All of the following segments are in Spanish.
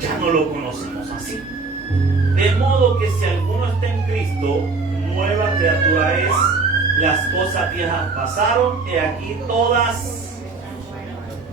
ya no lo conocemos así. De modo que si alguno está en Cristo, nueva criatura es, las cosas viejas pasaron, y aquí todas.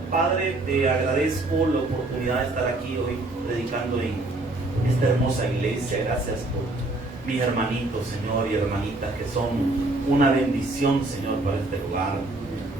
Padre, te agradezco la oportunidad de estar aquí hoy predicando en esta hermosa iglesia. Gracias por mis hermanitos, Señor, y hermanitas que son una bendición, Señor, para este lugar.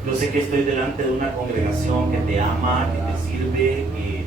Yo sé que estoy delante de una congregación que te ama, que te sirve, que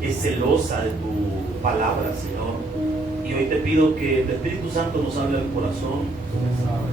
es celosa de tu palabra, Señor. Y hoy te pido que el Espíritu Santo nos hable al corazón,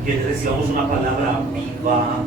que recibamos una palabra viva,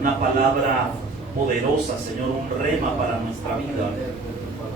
una palabra poderosa, Señor, un rema para nuestra vida.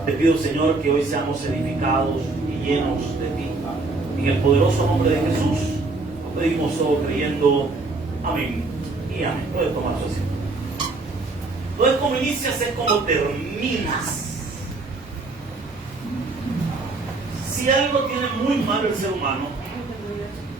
Te pido, Señor, que hoy seamos edificados y llenos de ti. En el poderoso nombre de Jesús, lo pedimos todo creyendo. Amén y amén. Puedes tomar su asiento. No es como inicias, es como terminas. Si algo tiene muy malo el ser humano,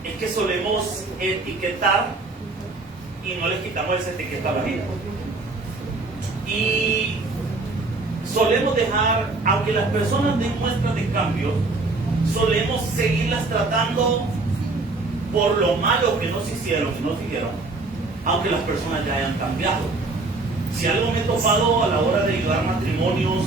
es que solemos etiquetar y no les quitamos esa etiqueta a la vida. Y solemos dejar, aunque las personas den muestras de cambio, solemos seguirlas tratando por lo malo que nos hicieron y nos dijeron, aunque las personas ya hayan cambiado. Si algo me he topado a la hora de ayudar matrimonios,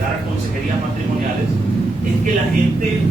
dar consejerías matrimoniales, es que la gente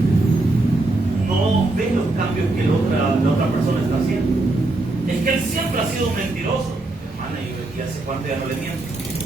no ve los cambios que la otra persona está haciendo. Es que él siempre ha sido un mentiroso. Hermana, yo hace cuánto ya no le miento.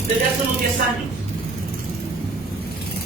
Desde hace unos 10 años.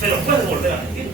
Pero puede volver a mentir.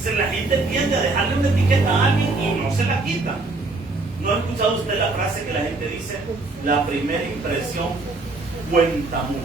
Si la gente tiende a dejarle una etiqueta a alguien y no se la quita. ¿No ha escuchado usted la frase que la gente dice? La primera impresión cuenta mucho.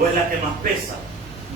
O es la que más pesa.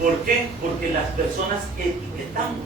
¿Por qué? Porque las personas etiquetamos.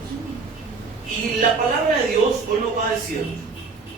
Y la palabra de Dios hoy nos va a decir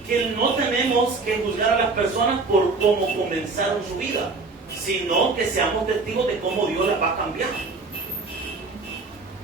que no tenemos que juzgar a las personas por cómo comenzaron su vida, sino que seamos testigos de cómo Dios las va a cambiar.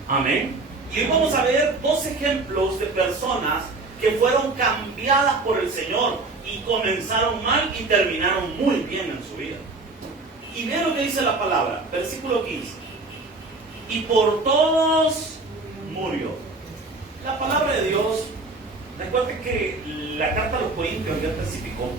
Amén. Y hoy vamos a ver dos ejemplos de personas que fueron cambiadas por el Señor y comenzaron mal y terminaron muy bien en su vida. Y vean lo que dice la palabra, versículo 15. Y por todos murió. La palabra de Dios, recuerden que la carta a los Corintios ya especificó,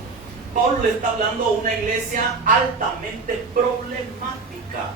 Pablo le está hablando a una iglesia altamente problemática,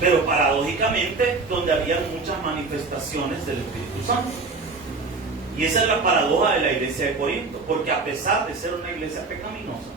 pero paradójicamente donde había muchas manifestaciones del Espíritu Santo. Y esa es la paradoja de la iglesia de Corinto, porque a pesar de ser una iglesia pecaminosa,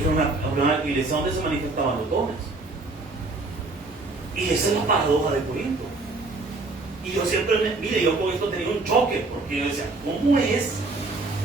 era una iglesia donde se manifestaban los dones. Y esa es la paradoja de Corinto. Y yo siempre, mire, yo con esto tenía un choque, porque yo decía, ¿cómo es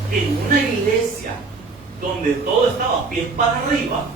que en una iglesia donde todo estaba pies para arriba,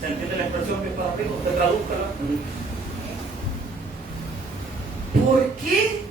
¿se entiende la expresión pies para arriba? ¿Te traduzca? ¿Por qué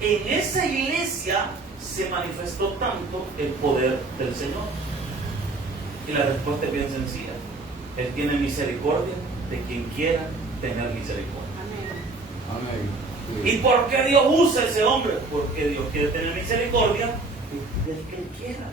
en esa iglesia se manifestó tanto el poder del Señor? Y la respuesta es bien sencilla. Él tiene misericordia de quien quiera tener misericordia. Amén. ¿Y por qué Dios usa a ese hombre? Porque Dios quiere tener misericordia del que Él quiera.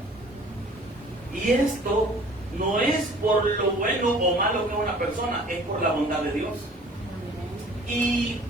Y esto no es por lo bueno o malo que es una persona, es por la bondad de Dios. Y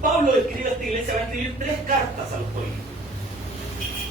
Pablo escribe a esta iglesia, va a escribir 3 cartas a los Corintios.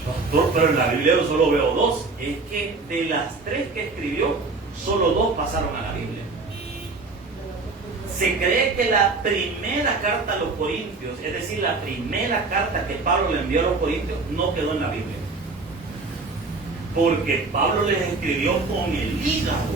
Pastor, pero en la Biblia yo solo veo 2. Es que de las 3 que escribió, solo 2 pasaron a la Biblia. Se cree que la primera carta a los Corintios, es decir, la primera carta que Pablo le envió a los Corintios, no quedó en la Biblia. Porque Pablo les escribió con el hígado,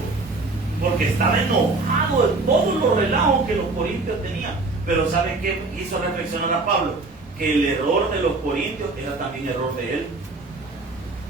porque estaba enojado de todos los relajos que los corintios tenían. Pero ¿saben qué hizo reflexionar a Pablo? Que el error de los corintios era también error de él.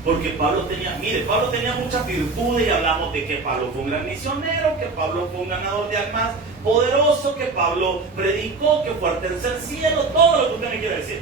Porque Pablo tenía muchas virtudes, y hablamos de que Pablo fue un gran misionero, que Pablo fue un ganador de almas poderoso, que Pablo predicó, que fue al tercer cielo, todo lo que usted me quiere decir.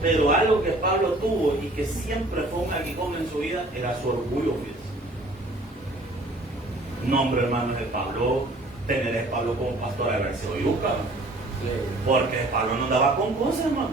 Pero algo que Pablo tuvo y que siempre fue un aguijón en su vida era su orgullo. No, hombre, hermanos, de Pablo, tener a Pablo como pastor de haber sido yuca, porque Pablo no andaba con cosas, hermano.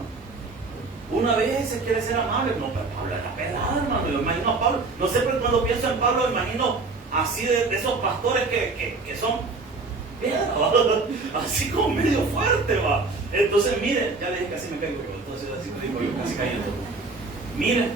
Una vez se quiere ser amable, no, pero Pablo era pelada, hermano. Yo imagino a Pablo, no sé, pero cuando pienso en Pablo, imagino así de esos pastores que son piedras. así como medio fuerte, va. Entonces, miren, ya le dije casi me caigo yo, entonces así me digo yo, casi cayendo. Miren,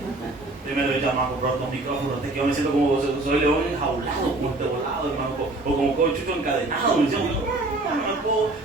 primero he llamado a comprar dos micrófonos, que yo me siento como soy león enjaulado, como este volado, hermano, o como chucho encadenado, me siento,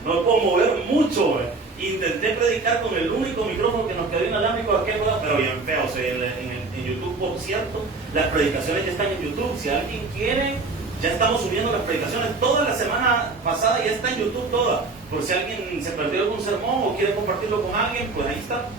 no me puedo mover mucho. Intenté predicar con el único micrófono que nos quedó inalámbrico de aquel lado, pero bien feo. O sea, en YouTube, por cierto, las predicaciones ya están en YouTube. Si alguien quiere, ya estamos subiendo las predicaciones. Toda la semana pasada ya está en YouTube toda. Por si alguien se perdió algún sermón o quiere compartirlo con alguien, pues ahí está.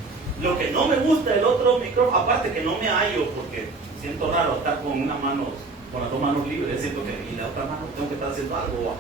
Lo que no me gusta del otro micrófono, aparte que no me hallo, porque siento raro estar con una mano, con las dos manos libres, siento que y la otra mano tengo que estar haciendo algo.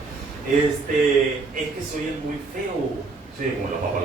Es que soy muy feo. Sí, como la papa.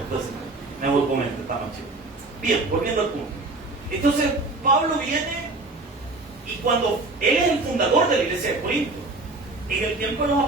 Entonces, me voy con este, está más chido. Bien, volviendo al punto. Entonces, Pablo viene y cuando él es el fundador de la iglesia de Corinto, en el tiempo de los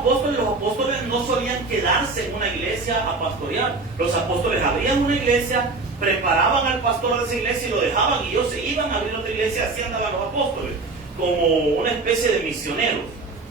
apóstoles no solían quedarse en una iglesia a pastorear. Los apóstoles abrían una iglesia, preparaban al pastor de esa iglesia y lo dejaban, y ellos se iban a abrir otra iglesia, así andaban los apóstoles, como una especie de misioneros.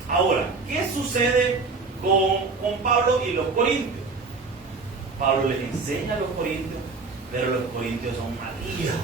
Ahora, ¿qué sucede con Pablo y los corintios? Pablo les enseña a los corintios, pero los corintios son malísimos.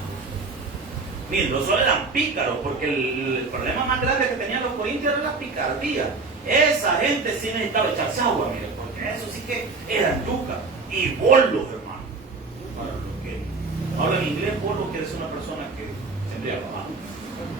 Miren, no solo eran pícaros, porque el problema más grande que tenían los corintios era la picardía. Esa gente sí necesitaba echarse agua, miren, porque eso sí que eran yucas y bolos, hermano. Para los que hablan inglés, bolo quiere decir una persona que se embriaga.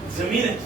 Entonces, miren,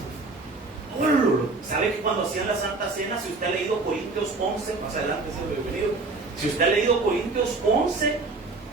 bolo. ¿Sabe que cuando hacían la Santa Cena, si usted ha leído Corintios 11, más adelante se lo he venido, si usted ha leído Corintios 11,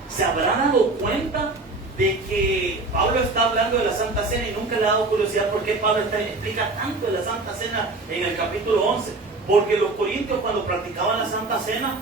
se habrá dado cuenta de que Pablo está hablando de la Santa Cena y nunca le ha dado curiosidad por qué Pablo explica tanto de la Santa Cena en el capítulo 11. Porque los corintios, cuando practicaban la Santa Cena,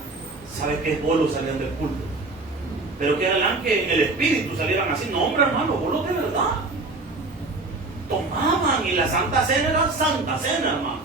¿sabe qué bolos salían del culto? Pero que eran que en el espíritu salieran así. No, hombre, hermano, bolos de verdad. Tomaban, y la Santa Cena era Santa Cena, hermano.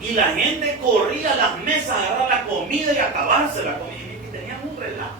Y la gente corría a las mesas a agarrar la comida y a acabarse la comida. Y tenían un relajo.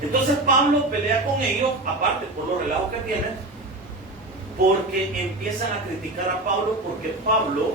Entonces Pablo pelea con ellos, aparte por los relajos que tienen, porque empiezan a criticar a Pablo, porque Pablo,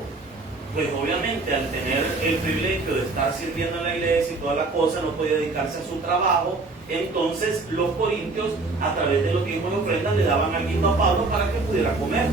pues obviamente al tener el privilegio de estar sirviendo en la iglesia y toda la cosa, no podía dedicarse a su trabajo. Entonces los corintios, a través de los diezmos y ofrendas, le daban algo a Pablo para que pudiera comer.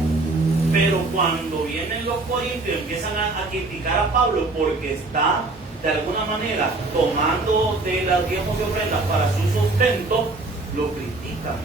Pero cuando vienen los corintios y empiezan a criticar a Pablo porque está de alguna manera tomando de las diezmos y ofrendas para su sustento, lo critican.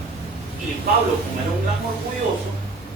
Y Pablo, como era un gran orgulloso,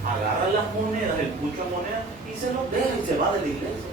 agarra las monedas, el pucho de monedas, y se los deja y se va de la iglesia.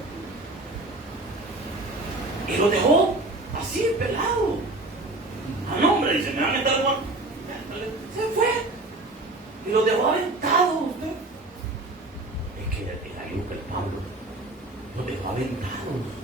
Y lo dejó así, pelado. Ah, no, hombre, dice, me van a meter algo. Se fue. Y lo dejó aventado usted. Es que era algo que el Pablo lo dejó aventados.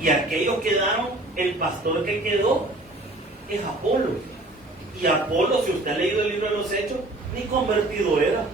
Y aquellos quedaron, el pastor que quedó es Apolo. Y Apolo, si usted ha leído el libro de los Hechos, ni convertido era.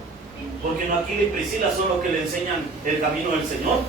Porque no, Aquila y Priscila son los que le enseñan el camino del Señor.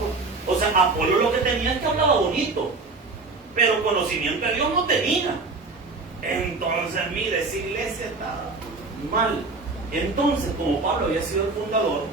O sea, Apolo lo que tenía es que hablaba bonito, pero conocimiento de Dios no tenía. Entonces, mire, esa iglesia estaba mal. Entonces, como Pablo había sido el fundador,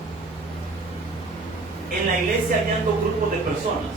en la iglesia habían dos grupos de personas: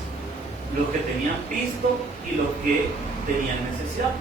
los que tenían pisto y los que tenían necesidad.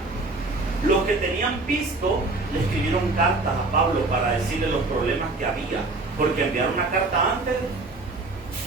Los que tenían pisto le escribieron cartas a Pablo para decirle los problemas que había, porque enviar una carta antes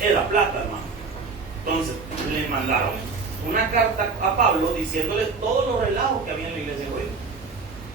era plata, hermano. Entonces le mandaron una carta a Pablo diciéndole todos los relajos que había en la iglesia de Corinto.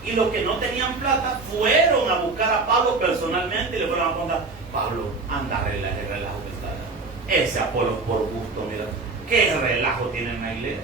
Y los que no tenían plata fueron a buscar a Pablo personalmente y le fueron a contar: Pablo, anda, el relajo que está allá. Ese Apolo por gusto, mira, qué relajo tiene en la iglesia.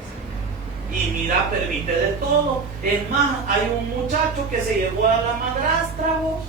Y mira, permite de todo. Es más, hay un muchacho que se llevó a la madrastra, vos.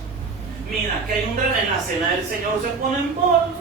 Mira, que hay un en la cena del Señor se ponen bolos.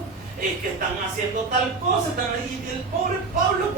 Es que están haciendo tal cosa. Están ahí. Y el pobre Pablo,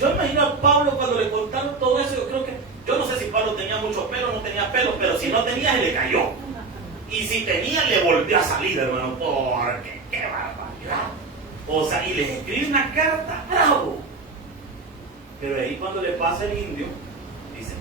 yo imagino a Pablo cuando le contaron todo eso. Yo no sé si Pablo tenía mucho pelo o no tenía pelo, pero si no tenía, se le cayó. Y si tenía, le volvió a salir, hermano. Porque qué barbaridad. O sea, y les escribe una carta, bravo. Pero ahí cuando le pasa el indio, dice,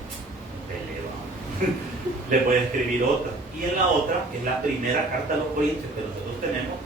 pelea, le puede escribir otra. Y en la otra, que es la primera carta a los corintios que nosotros tenemos,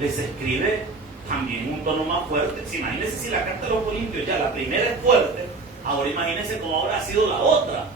les escribe también un tono más fuerte. Si imagínense si la carta de los Corintios ya la primera es fuerte, ahora imagínense cómo habrá sido la otra.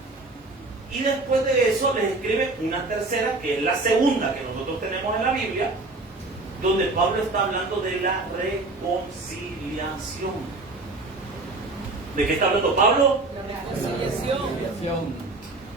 Y después de eso les escribe una tercera, que es la segunda que nosotros tenemos en la Biblia, donde Pablo está hablando de la reconciliación. ¿De qué está hablando Pablo? La reconciliación.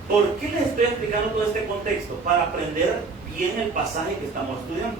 ¿Por qué les estoy explicando todo este contexto? Para aprender bien el pasaje que estamos estudiando.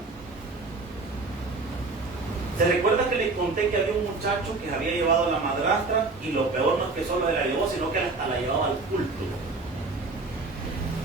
¿Se recuerda que les conté que había un muchacho que había llevado a la madrastra y lo peor no es que solo la llevó, sino que hasta la llevaba al culto?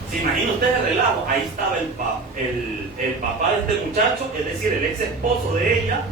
¿Se imagina usted el relajo? Ahí estaba el papá de este muchacho, es decir, el ex esposo de ella,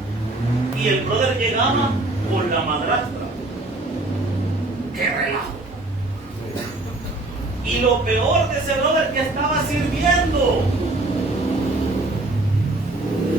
y el brother llegaba con la madrastra. ¡Qué relajo! Y lo peor de ese brother, que estaba sirviendo.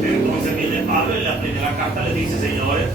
Entonces viene Pablo y en la primera carta le dice: señores,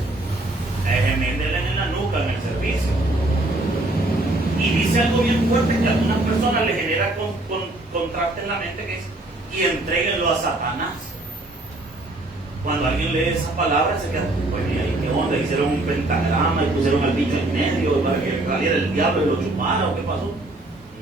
geméndenle en la nuca en el servicio. Y dice algo bien fuerte que a algunas personas le genera contraste en la mente, que es: y entréguenlo a Satanás. Cuando alguien lee esa palabra se queda: oye, ¿qué onda? Hicieron un pentagrama y pusieron al bicho en medio para que saliera el diablo y lo chupara, ¿o qué pasó?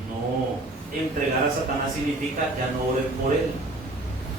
No, entregar a Satanás significa: ya no oren por él,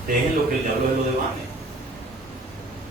dejen lo que el diablo lo devane.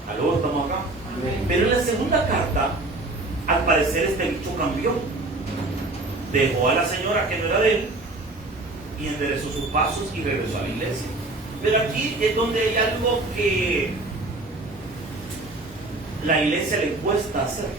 ¿Aló? ¿Estamos acá? Pero en la segunda carta, al parecer este bicho cambió. Dejó a la señora que no era de él y enderezó sus pasos y regresó a la iglesia. Pero aquí es donde hay algo que la iglesia le cuesta hacer.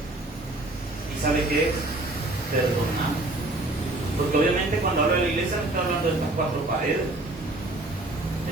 ¿Y sabe qué es? Perdonar. Porque obviamente cuando hablo de la iglesia no estoy hablando de estas cuatro paredes.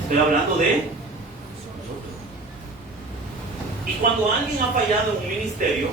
Estoy hablando de nosotros. Y cuando alguien ha fallado en un ministerio,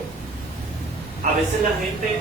a veces la gente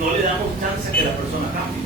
no le damos chance a que la persona cambie.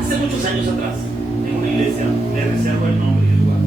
Hace muchos años atrás, en una iglesia, le reservo el nombre y el lugar,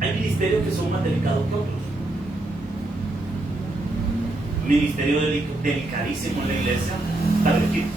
hay ministerios que son más delicados que otros. Ministerio delicadísimo en la iglesia, Taberquitos.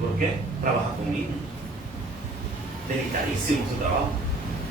¿Por qué? Trabaja con niños. Delicadísimo su trabajo.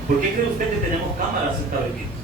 ¿Por qué cree usted que tenemos cámaras en Taberquitos?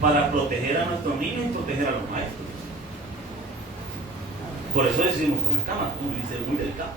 Para proteger a nuestros niños y proteger a los maestros. Por eso decidimos poner cámaras, un ministerio muy delicado.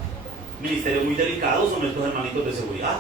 Ministerios muy delicados son nuestros hermanitos de seguridad.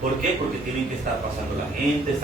¿Por qué? Porque tienen que estar pasando la gente,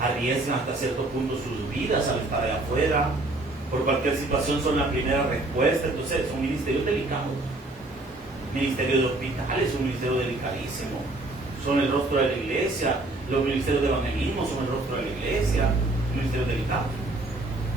arriesgan hasta cierto punto sus vidas al estar allá afuera. Por cualquier situación son la primera respuesta. Entonces son ministerios delicados. Ministerio de hospitales, un ministerio delicadísimo. Son el rostro de la iglesia. Los ministerios de evangelismo son el rostro de la iglesia. Un ministerio delicado.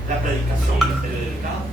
La predicación, un ministerio delicado.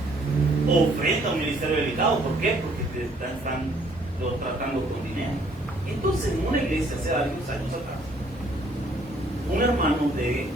Ofrenda, un ministerio delicado. ¿Por qué? Porque te están tratando con dinero. Entonces, en una iglesia hace varios años atrás, un hermano de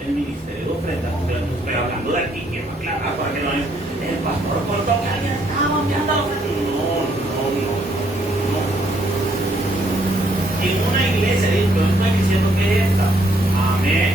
el ministerio de ofrenda, estoy hablando de aquí, quiero aclarar para que no es el pastor contó que alguien estaba enviando la ofrenda. No. En una iglesia, yo no estoy diciendo que es esta. Amén.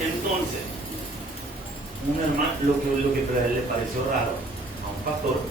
Entonces, un hermano, lo que le pareció raro a un pastor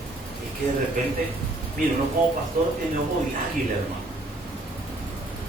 es que de repente, mire, uno como pastor tiene ojo de águila, hermano.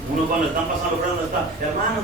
Uno cuando están pasando por donde está, hermano,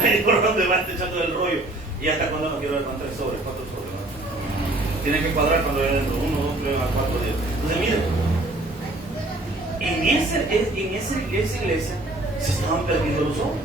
ahí por donde va echando el rollo. Y hasta cuando no quiero ver con 3 sobres, 4 sobres, ¿no? Tienen que cuadrar cuando vayan dentro, 1, 2, 3, 4, 10. Entonces, miren, en esa iglesia se estaban perdiendo los hombres.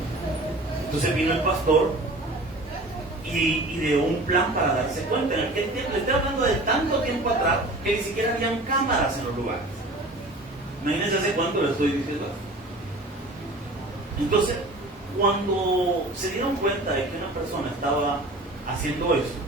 Entonces vino el pastor y ideó un plan para darse cuenta. En aquel tiempo, le estoy hablando de tanto tiempo atrás, que ni siquiera habían cámaras en los lugares. Imagínense hace cuánto le estoy diciendo. Entonces, cuando se dieron cuenta de que una persona estaba haciendo eso,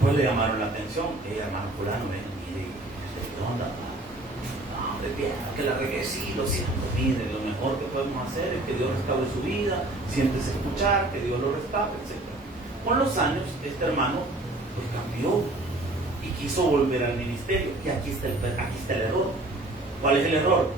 pues le llamaron la atención. Hermano fulano, ven, mire, ¿qué onda? No, hombre, bien, que la regué, sí, lo siento. Mire, lo mejor que podemos hacer es que Dios restaure su vida, siéntese a escuchar, que Dios lo restaure, etc. Con los años, este hermano pues cambió y quiso volver al ministerio. Y aquí está el error. ¿Cuál es el error?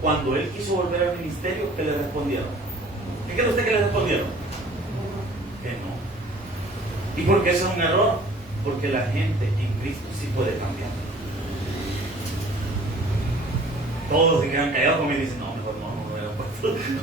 Cuando él quiso volver al ministerio, ¿qué le respondieron? ¿Qué cree usted que le respondieron? Que no. ¿Y por qué eso es un error? Porque la gente en Cristo sí puede cambiar. Todos se quedan callados como y dicen, no, mejor no,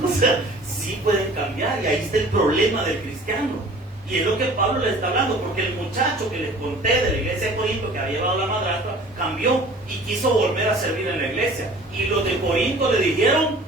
O sea, sí pueden cambiar y ahí está el problema del cristiano. Y es lo que Pablo le está hablando, porque el muchacho que les conté de la iglesia de Corinto que había llevado la madrastra cambió y quiso volver a servir en la iglesia. Y los de Corinto le dijeron,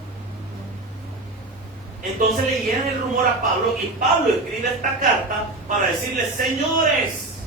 entonces le llegan el rumor a Pablo y Pablo escribe esta carta para decirles, señores,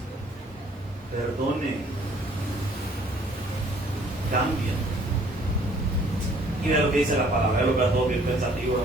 perdonen, cambien. Y vea lo que dice la palabra, lo que a todos bien pensativo.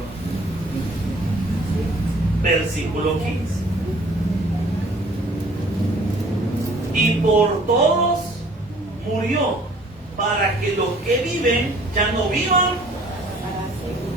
Versículo 15. Y por todos murió, para que los que viven ya no vivan.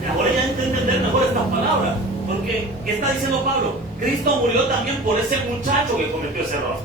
Ahora ya entender mejor estas palabras, porque ¿qué está diciendo Pablo? Cristo murió también por ese muchacho que cometió ese error.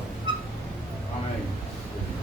Amén.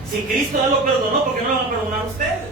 Si Cristo ya lo perdonó, ¿por qué no lo van a perdonar ustedes?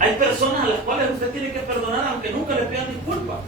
Hay personas a las cuales usted tiene que perdonar aunque nunca le pidan disculpas.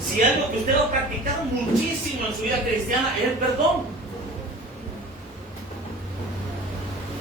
Si algo que usted ha practicado muchísimo en su vida cristiana es el perdón.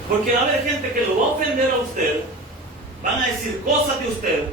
Porque va a haber gente que lo va a ofender a usted, van a decir cosas de usted,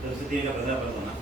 pero usted tiene que aprender a perdonar.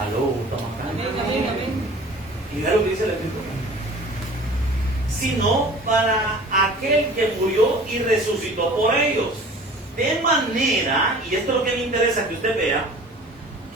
Aló, estamos acá. Amén. Y vea lo que dice la Escritura. Sino para aquel que murió y resucitó por ellos. De manera, y esto es lo que me interesa que usted vea,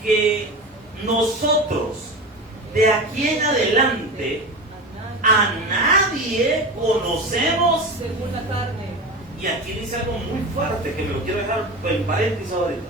que nosotros de aquí en adelante a nadie conocemos Según la carne. y aquí dice algo muy fuerte que me lo quiero dejar en paréntesis ahorita.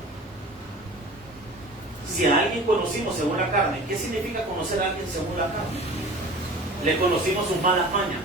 Si a alguien conocimos según la carne, ¿qué significa conocer a alguien según la carne? Le conocimos sus malas mañas.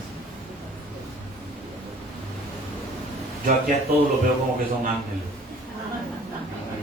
Yo aquí a todos los veo como que son ángeles.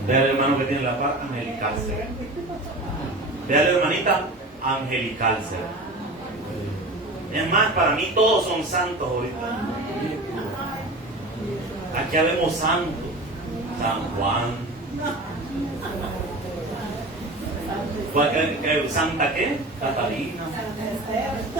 Vea al hermano que tiene la par, angelical. Vea a la hermanita, angelical. Es más, para mí todos son santos ahorita. Aquí vemos santos. San Juan. ¿Santa qué? Catalina.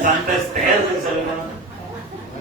Santa Esther, dice el hermano.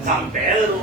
San Pedro.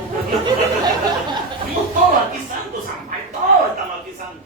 Somos todos aquí santos, San Juan, todos estamos aquí santos.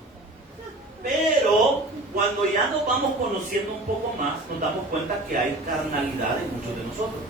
Pero cuando ya nos vamos conociendo un poco más, nos damos cuenta que hay carnalidad en muchos de nosotros.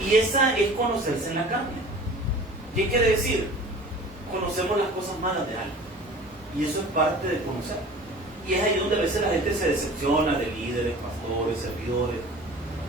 Y esa es conocerse en la carne. ¿Qué quiere decir? Conocemos las cosas malas de alguien. Y eso es parte de conocer. Y es ahí donde a veces la gente se decepciona de líderes, pastores, servidores.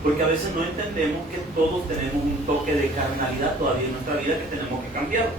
Porque a veces no entendemos que todos tenemos un toque de carnalidad todavía en nuestra vida que tenemos que cambiar.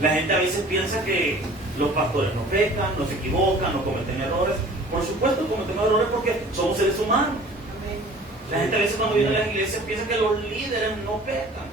La gente a veces piensa que los pastores no pecan, no se equivocan, no cometen errores. Por supuesto cometemos errores porque somos seres humanos. La gente a veces cuando viene a las iglesias piensa que los líderes no pecan.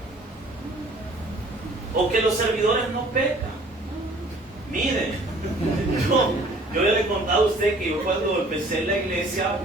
O que los servidores no pecan. Mire, yo ya le he contado a usted que yo cuando empecé en la iglesia,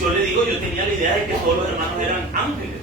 yo le digo, yo tenía la idea de que todos los hermanos eran ángeles.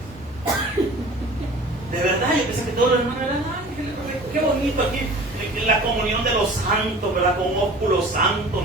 De verdad, yo pensé que todos los hermanos eran ángeles. Qué bonito aquí, la comunión de los santos, ¿verdad? Con un ósculo santo,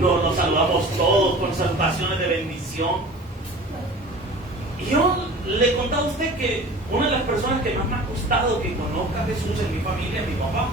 nos saludamos todos con salutaciones de bendición. Y yo le contaba a usted que una de las personas que más me ha costado que conozca a Jesús en mi familia es mi papá.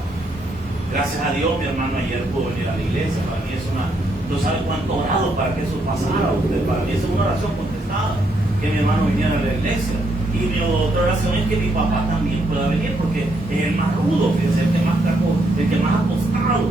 Gracias a Dios, mi hermano ayer pudo venir a la iglesia. Para mí es una... No sabe cuánto orado para que eso pasara. Para mí es una oración contestada, que mi hermano viniera a la iglesia. Y mi otra oración es que mi papá también pueda venir, porque es el más rudo, fíjese, el que más ha costado.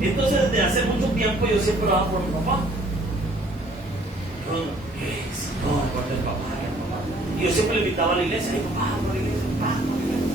Entonces, desde hace mucho tiempo yo siempre oraba por mi papá. Por el papá. Y yo siempre le invitaba a la iglesia, y digo, papá, por la iglesia, papá, por la iglesia.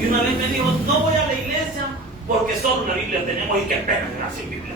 Y una vez me dijo, no voy a la iglesia porque solo una Biblia tenemos y qué pena que nace en Biblia.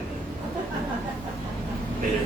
Pero,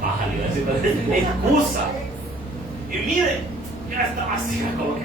bájale, iba a decir, pero excusa. Y miren, ya estaba así, como que...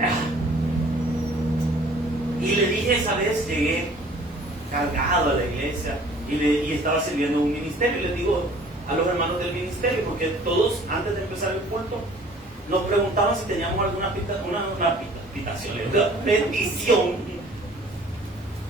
Y le dije esa vez, llegué cargado a la iglesia y estaba sirviendo en un ministerio. Y les digo a los hermanos del ministerio, porque todos, antes de empezar el culto, nos preguntaban si teníamos alguna petición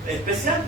especial.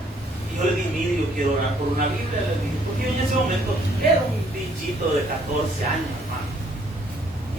Y yo le dije, mire, yo quiero orar por una Biblia. Le dije, porque yo en ese momento era un bichito de 14 años, hermano.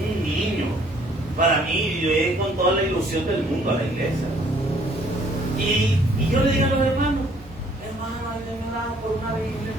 Un niño. Para mí, yo llegué con toda la ilusión del mundo a la iglesia. Y yo le digo a los hermanos, me oraban por una Biblia.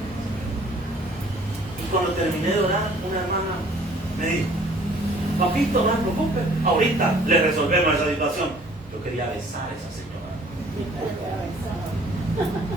Y cuando terminé de orar, una hermana me dijo, papito, no se preocupe, ahorita le resolvemos esa situación. Yo quería besar a esa señora.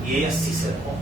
Y ella sí se dejó.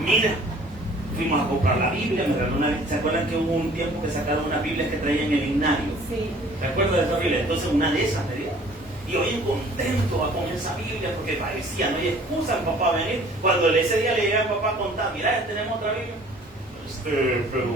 Mira, fuimos a comprar la Biblia, me regaló una Biblia. ¿Se acuerdan que hubo un tiempo que sacaron una Biblia que traían el himnario? Sí. ¿Se acuerdan de esa Biblia? Entonces una de esas me dio. Y hoy contento con esa Biblia porque parecía, no hay excusa al papá a venir. Cuando ese día le llegué al papá a contar, mira, ya tenemos otra Biblia. Pero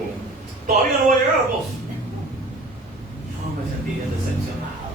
todavía no va a llegar vos. Yo me sentí bien decepcionado.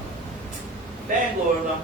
Vengo, ¿verdad?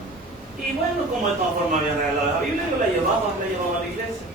Y bueno, como de todas formas había regalado la Biblia, yo la llevaba a la iglesia.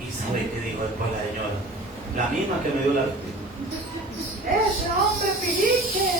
¿Y sabe qué dijo después la señora? La misma que me dio la Biblia. Ese hombre piliche,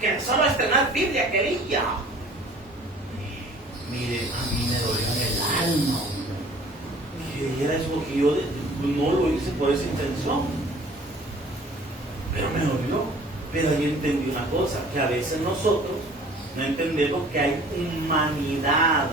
que solo estrenar Biblia quería. Mire, a mí me dolió en el alma. Que era eso que yo no lo hice por esa intención. Pero me dolió. Pero yo entendí una cosa, que a veces nosotros no entendemos que hay humanidad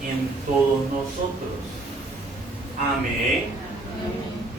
en todos nosotros. Amén.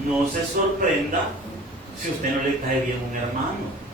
No se sorprenda si a usted no le cae bien un hermano.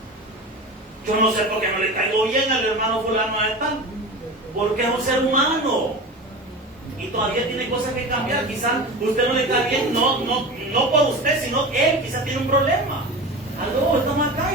Yo no sé por qué no le caigo bien al hermano fulano de tal, porque es un ser humano y todavía tiene cosas que cambiar. Quizás usted no le cae bien, no por usted, sino él quizás tiene un problema. Algo, estamos acá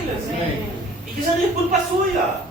y quizás no es culpa suya,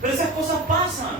pero esas cosas pasan.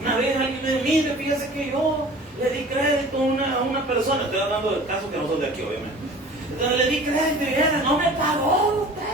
Una vez alguien me dijo, mire, fíjese que yo le di crédito a una persona, estoy hablando del caso que no son de aquí, obviamente. Entonces le di crédito y ella no me pagó usted.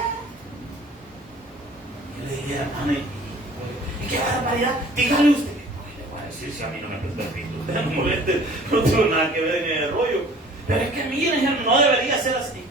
Y le dije, hermano, ¿y qué barbaridad? Dígale usted. Oye, le voy a decir si a mí no me presta el pito, usted no me moleste, no tengo nada que ver en el rollo. Pero es que miren, no debería ser así.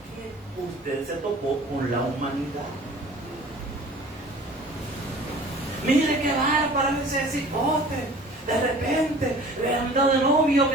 Usted se topó con la humanidad. Mire qué bárbaro ese cipote. De repente le han dado de novio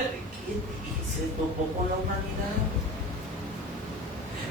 y se topó con la humanidad.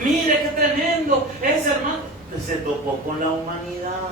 Mire qué tremendo ese hermano. Se topó con la humanidad.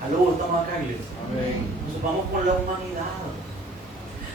Aló, estamos acá, iglesia. Amén. Nos topamos con la humanidad.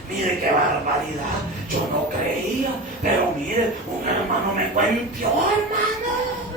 Mire qué barbaridad, yo no creía, pero mire, un hermano me cuenteó, hermano.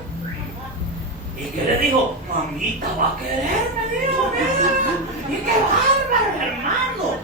¿Y qué le dijo? Mamita va a querer, me dijo, mira. Y qué bárbaro, hermano.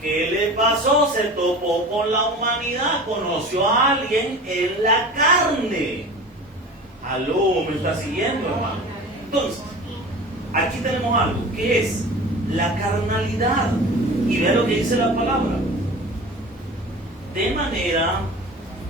¿Qué le pasó? Se topó con la humanidad, conoció a alguien en la carne. Aló, ¿me está siguiendo, hermano? Entonces, aquí tenemos algo, que es la carnalidad. Y vea lo que dice la palabra. De manera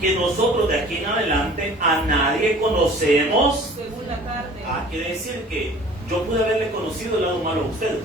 que nosotros de aquí en adelante a nadie conocemos. Según la carne. Quiere decir que yo pude haberle conocido el lado malo a usted.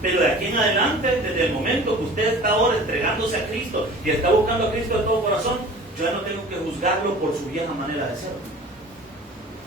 Pero de aquí en adelante, desde el momento que usted está ahora entregándose a Cristo y está buscando a Cristo de todo corazón, yo ya no tengo que juzgarlo por su vieja manera de ser.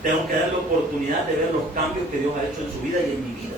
Tengo que darle la oportunidad de ver los cambios que Dios ha hecho en su vida y en mi vida.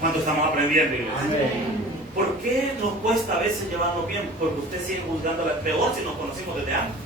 ¿Cuánto estamos aprendiendo, iglesia? Amén. ¿Por qué nos cuesta a veces llevarnos bien? Porque usted sigue juzgándola peor si nos conocimos desde antes.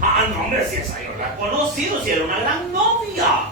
No, hombre, si esa yo la he conocido, si era una gran novia.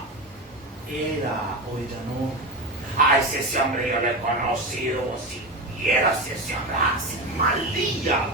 Era, hoy ya no. Si ese hombre yo lo he conocido, si viera si ese hombre así malía.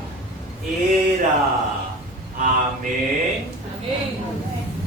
Era. Amén. Amén.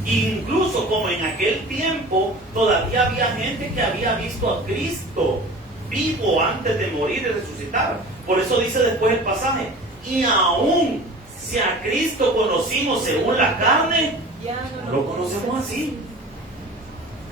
Incluso como en aquel tiempo todavía había gente que había visto a Cristo vivo antes de morir y resucitar. Por eso dice después el pasaje, y aún si a Cristo conocimos según la carne, Ya no lo conocemos así.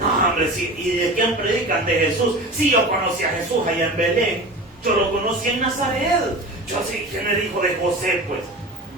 No, hombre, sí, ¿y de quién predican? De Jesús. Sí, yo conocí a Jesús allá en Belén. Yo lo conocí en Nazaret. Yo sí, ¿quién me dijo de José? Pues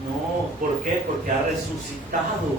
no, ¿por qué? Porque ha resucitado.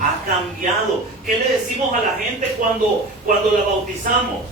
Ha cambiado. ¿Qué le decimos a la gente cuando la bautizamos?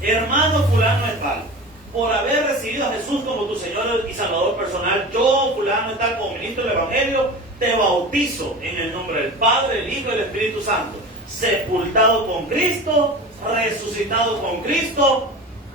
Hermano fulano de tal, por haber recibido a Jesús como tu Señor y Salvador personal, yo fulano de tal, como ministro del Evangelio, te bautizo en el nombre del Padre, del Hijo y del Espíritu Santo, sepultado con Cristo, resucitado con Cristo,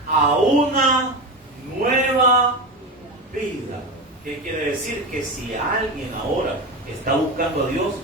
a una nueva vida. ¿Qué quiere decir? Que si alguien ahora está buscando a Dios,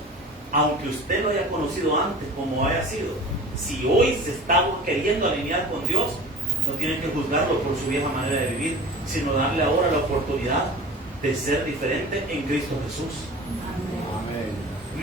aunque usted lo haya conocido antes como haya sido, si hoy se está queriendo alinear con Dios, no tiene que juzgarlo por su vieja manera de vivir, sino darle ahora la oportunidad de ser diferente en Cristo Jesús. Amén.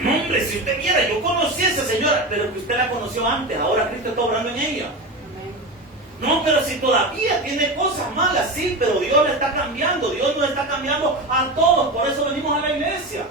No, hombre, si usted viera, yo conocí a esa señora, pero que usted la conoció antes, ahora Cristo está obrando en ella. No, pero si todavía tiene cosas malas, sí, pero Dios la está cambiando. Dios nos está cambiando a todos, por eso venimos a la iglesia.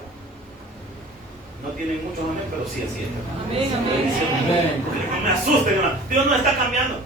No tienen muchos amén, pero sí, así es. Amén, Amén. No me asusten, hermano. Dios nos está cambiando.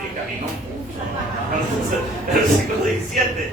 Fíjate, no mucho. Versículo 17.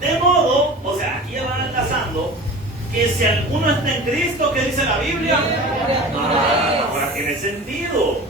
De modo, o sea, aquí ya van enlazando, que si alguno está en Cristo, ¿qué dice la Biblia? Ahora tiene sentido.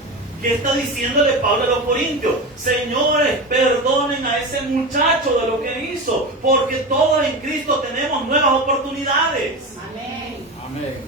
¿Qué está diciéndole Pablo a los Corintios? Señores, perdonen a ese muchacho de lo que hizo, porque todos en Cristo tenemos nuevas oportunidades. Amén. Amén.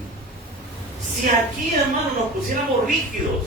Si aquí, hermano, nos pusiéramos rígidos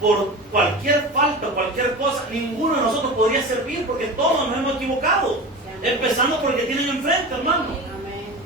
por cualquier falta, cualquier cosa, ninguno de nosotros podría servir, porque todos nos hemos equivocado. Empezando por el que tienen enfrente, hermano.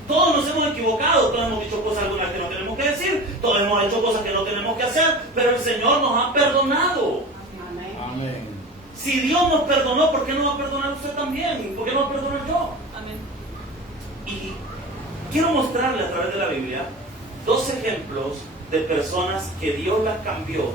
Todos nos hemos equivocado, todos hemos dicho cosas algunas que no tenemos que decir, todos hemos hecho cosas que no tenemos que hacer, pero el Señor nos ha perdonado. Amén. Si Dios nos perdonó, ¿por qué no va a perdonar usted también? ¿Por qué no va a perdonar yo? Amén. Y quiero mostrarle a través de la Biblia dos ejemplos de personas que Dios las cambió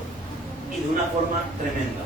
y de una forma tremenda.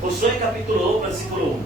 Josué capítulo 2, versículo 1.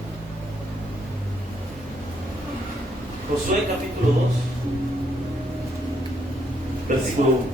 Josué capítulo 2, versículo 1.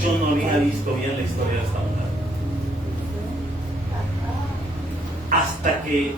Yo no había visto bien la historia de esta mujer hasta que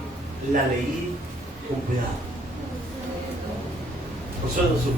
la leí con cuidado. Josué 2:1.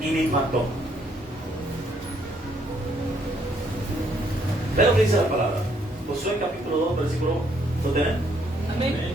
Y me impactó. Ve lo que dice la palabra. Josué capítulo 2, versículo 1. ¿Lo tienen? Amén.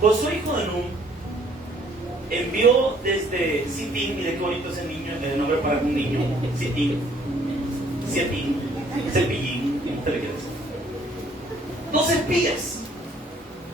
Josué, hijo de Nun, envió desde Sitín, mire qué bonito ese niño, el nombre para un niño, Sitín, Cepillín, como usted le quiere decir. 2 espías,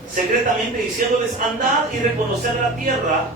secretamente diciéndoles: andad y reconocer la tierra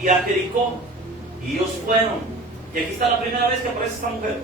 y a Jericó. Y ellos fueron. Y aquí está la primera vez que aparece esta mujer.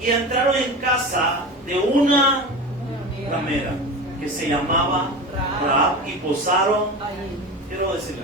Y entraron en casa de una ramera que se llamaba Rahab y posaron. Quiero decirle,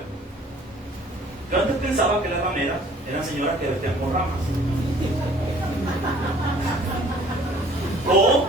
yo antes pensaba que las rameras eran señoras que vestían con ramas, o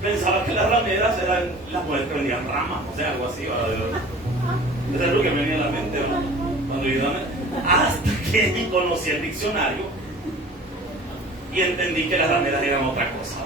pensaba que las rameras eran las mujeres que vendían ramas, o sea, algo así. Eso es lo que me venía a la mente, ¿no? Cuando yo hasta que conocí el diccionario y entendí que las rameras eran otra cosa.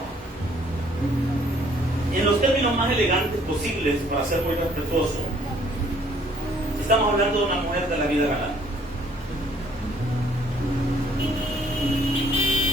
Y en los términos más elegantes posibles, para ser muy respetuoso, estamos hablando de una mujer de la vida galante.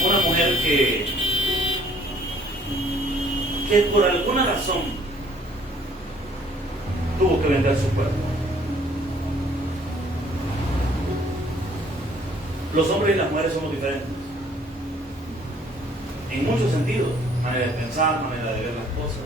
Una mujer que por alguna razón tuvo que vender su cuerpo. Los hombres y las mujeres somos diferentes en muchos sentidos, manera de pensar, manera de ver las cosas,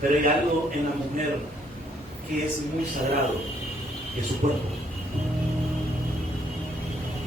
pero hay algo en la mujer que es muy sagrado, que es su cuerpo.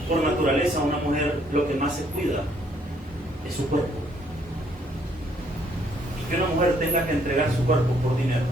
Por naturaleza, una mujer lo que más se cuida es su cuerpo. Y que una mujer tenga que entregar su cuerpo por dinero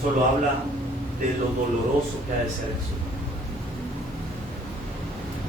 solo habla de lo doloroso que ha de ser eso.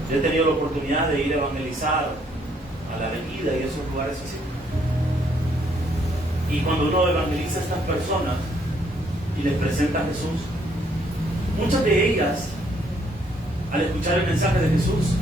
Yo he tenido la oportunidad de ir a evangelizar a la Avenida y esos lugares así. Y cuando uno evangeliza a estas personas y les presenta a Jesús, muchas de ellas, al escuchar el mensaje de Jesús,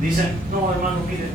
dicen: no, hermano, mire,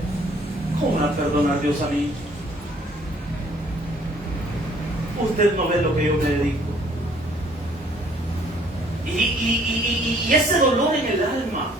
¿cómo va a perdonar Dios a mí? Usted no ve lo que yo me dedico. Y ese dolor en el alma.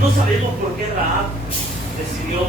No sabemos por qué Rahab decidió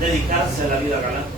dedicarse a la vida galante.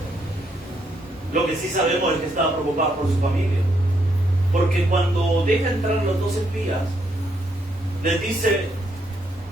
Lo que sí sabemos es que estaba preocupada por su familia. Porque cuando deja entrar a los 2 espías, les dice: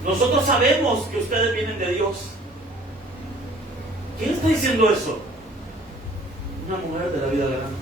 nosotros sabemos que ustedes vienen de Dios. ¿Quién está diciendo eso? Una mujer de la vida galante.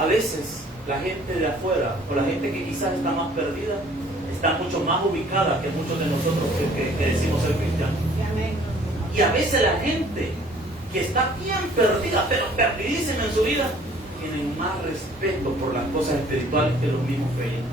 A veces la gente de afuera, o la gente que quizás está más perdida, está mucho más ubicada que muchos de nosotros que decimos ser cristianos. Y a veces la gente que está bien perdida, pero perdidísima en su vida, tienen más respeto por las cosas espirituales que los mismos creyentes.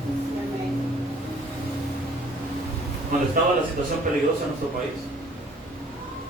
Cuando estaba la situación peligrosa en nuestro país,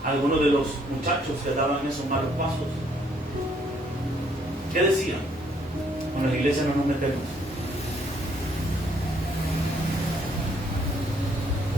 algunos de los muchachos que daban esos malos pasos, ¿qué decían? Con las iglesias no nos metemos.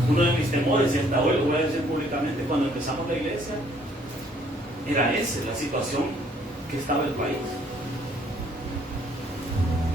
Uno de mis temores, y hasta hoy lo voy a decir públicamente, cuando empezamos la iglesia, era esa, la situación que estaba el país.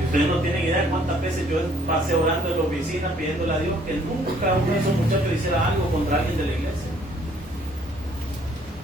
Y ustedes no tienen idea de cuántas veces yo pasé orando en la oficina pidiéndole a Dios que nunca uno de esos muchachos hiciera algo contra alguien de la iglesia.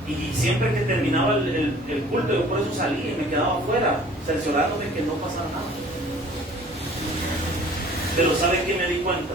Y siempre que terminaba el culto, yo por eso salía y me quedaba afuera, cerciorándome que no pasara nada. Pero ¿saben qué me di cuenta?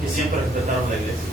Que siempre respetaron la iglesia.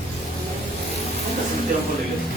Nunca se metieron con la iglesia.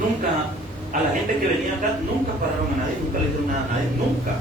Nunca, a la gente que venía acá, nunca pararon a nadie, nunca le dijeron nada a nadie, nunca.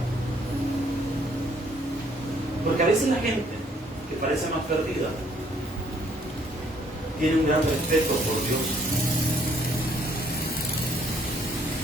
Porque a veces la gente que parece más perdida tiene un gran respeto por Dios.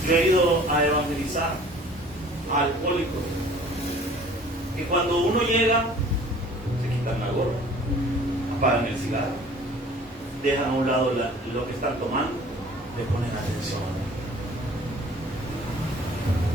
Yo he ido a evangelizar a alcohólicos y cuando uno llega, se quitan la gorra, apagan el cigarro, dejan a un lado lo que están tomando, le ponen atención.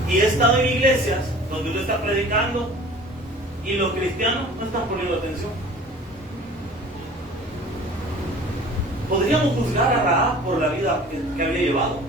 Y he estado en iglesias donde uno está predicando y los cristianos no están poniendo atención. Podríamos juzgar a Rahab por la vida que había llevado.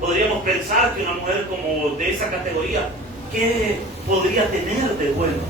Podríamos pensar que una mujer como de esa categoría, ¿qué podría tener de bueno?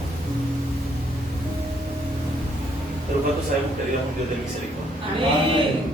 Pero ¿cuántos sabemos que Dios es un Dios de misericordia? Amén.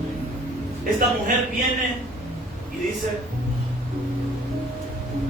Esta mujer viene y dice,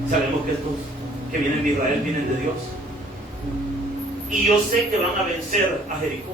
sabemos que estos que vienen de Israel vienen de Dios. Y yo sé que van a vencer a Jericó.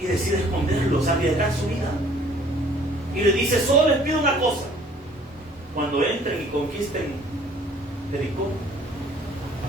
Y decide esconderlos, arriesgar su vida. Y le dice, solo les pido una cosa. Cuando entren y conquisten Jericó,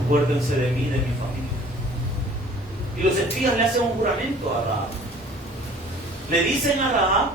acuérdense de mí y de mi familia. Y los espías le hacen un juramento a Rahab. Le dicen a Rahab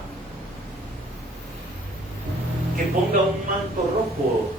que ponga un manto rojo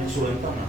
en su ventana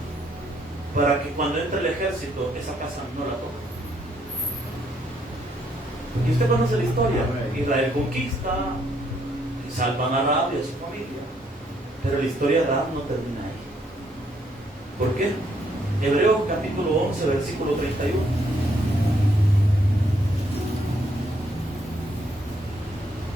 para que cuando entre el ejército esa casa no la toque. Y usted conoce la historia. Israel conquista y salvan a Rahab y a su familia. Pero la historia de Rahab no termina ahí. ¿Por qué? Hebreos capítulo 11, versículo 31.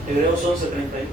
Hebreos 11, 31.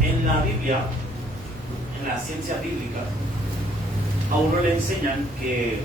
En la Biblia, en la ciencia bíblica, a uno le enseñan que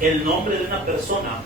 el nombre de una persona,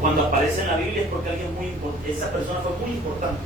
cuando aparece en la Biblia, es porque esa persona fue muy importante.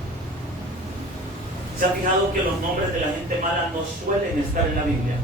¿Se ha fijado que los nombres de la gente mala no suelen estar en la Biblia?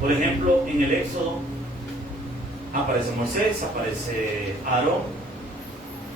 Por ejemplo, en el Éxodo aparece Moisés, aparece Aarón,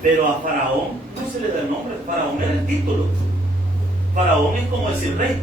pero a Faraón no se le da el nombre. Faraón era el título. Faraón es como decir rey,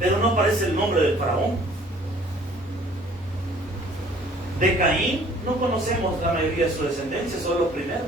pero no aparece el nombre del faraón. De Caín no conocemos la mayoría de su descendencia, solo los primeros.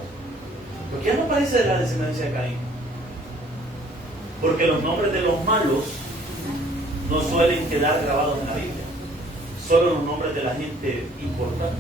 ¿Por qué no aparece la descendencia de Caín? Porque los nombres de los malos no suelen quedar grabados en la Biblia, solo los nombres de la gente importante.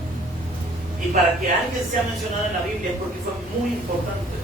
Y para que alguien sea mencionado en la Biblia es porque fue muy importante.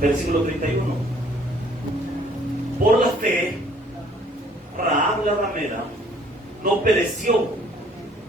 Versículo 31. Por la fe, Rahab la ramera no pereció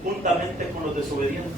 juntamente con los desobedientes,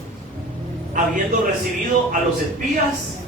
habiendo recibido a los espías.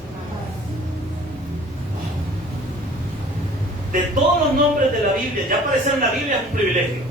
De todos los nombres de la Biblia, ya aparecer en la Biblia es un privilegio.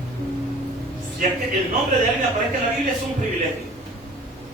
Ya que el nombre de alguien aparezca en la Biblia es un privilegio.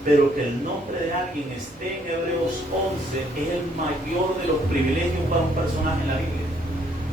Pero que el nombre de alguien esté en Hebreos 11 es el mayor de los privilegios para un personaje en la Biblia.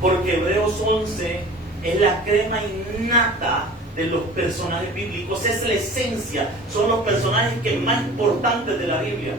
Porque Hebreos 11 es la crema innata de los personajes bíblicos, es la esencia, son los personajes que más importantes de la Biblia.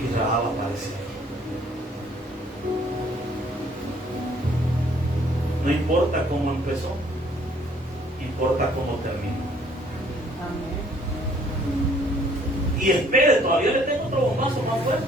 Y Rahab aparece ahí. No importa cómo empezó, importa cómo terminó. Y espere, todavía le tengo otro bombazo más fuerte.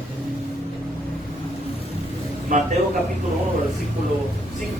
Mateo capítulo 1, versículo 5.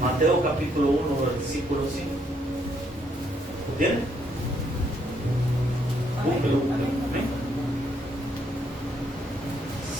Mateo capítulo 1, versículo 5. ¿Lo tiene? Búsquelo.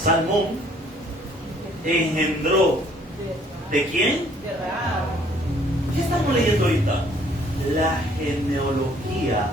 Salmón engendró ¿de quién? De Rahab. ¿Qué estamos leyendo ahorita? La genealogía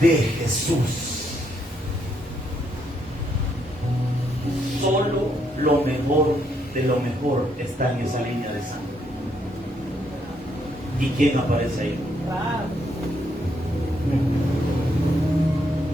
de Jesús. Solo lo mejor de lo mejor está en esa línea de sangre. ¿Y quién aparece ahí? Rahab.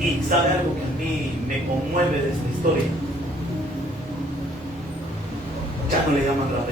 Y sabe algo que a mí me conmueve de esta historia. Ya no le llaman Rahab.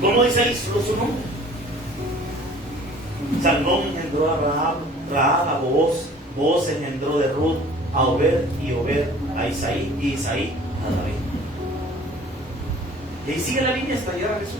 ¿Cómo dice ahí su nombre? Salmón engendró a Rahab, Rahab a Booz, Booz engendró de Ruth a Obed, y Obed a Isaí, y Isaí a David. Y ahí sigue la línea hasta llegar a Jesús.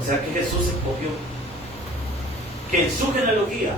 O sea que Jesús escogió que en su genealogía,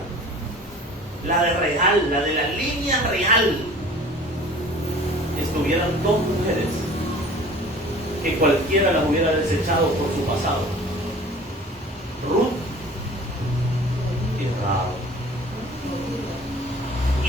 la de real, la de la línea real, estuvieran dos mujeres que cualquiera las hubiera desechado por su pasado: Ruth y Rahab.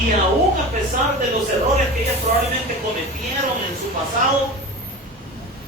Y aún a pesar de los errores que ellas probablemente cometieron en su pasado,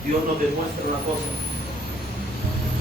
Dios nos demuestra una cosa: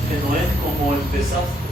que no es como empezaste,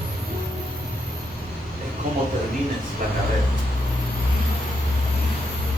es como termines la carrera.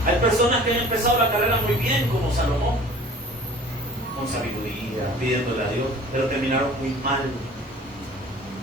Hay personas que han empezado la carrera muy bien, como Salomón, con sabiduría, pidiéndole a Dios, pero terminaron muy mal.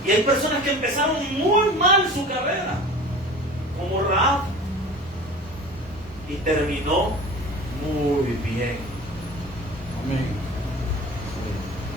Y hay personas que empezaron muy mal su carrera, como Rahab, y terminó muy bien. Amén.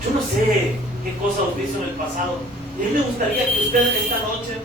Yo no sé qué cosa usted hizo en el pasado, y a mí me gustaría que usted esta noche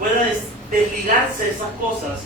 pueda desligarse de esas cosas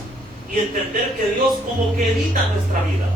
y entender que Dios como que edita nuestra vida.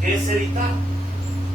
¿Qué es editar?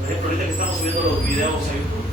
Por ejemplo, ahorita que estamos subiendo los videos a YouTube,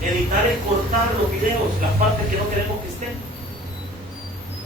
editar es cortar los videos, las partes que no queremos que estén.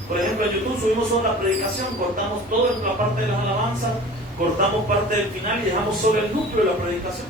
Por ejemplo, en YouTube subimos solo la predicación, cortamos toda la parte de las alabanzas, cortamos parte del final y dejamos solo el núcleo de la predicación.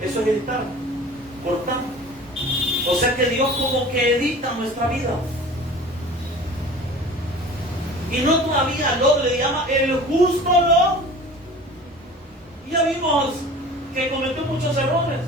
Eso es editar, cortar. O sea que Dios como que edita nuestra vida. Y no todavía Lot le llama el justo Lot. Y ya vimos que cometió muchos errores,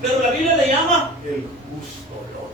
pero la Biblia le llama el justo Lot.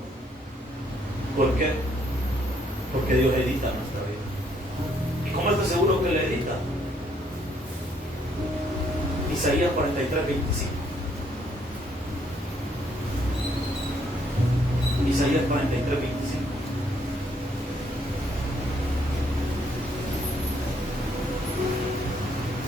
¿Por qué? Porque Dios edita nuestra vida. ¿Y cómo está seguro que le edita? Isaías 43, 25. Isaías 43, 25.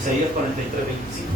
Isaías 43, 25.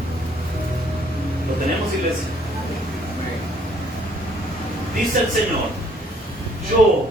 ¿Lo tenemos, iglesia? Dice el Señor: yo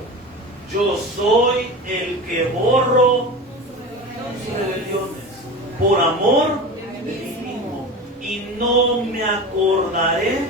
soy el que borro sus rebeliones por amor de mí mismo, y no me acordaré.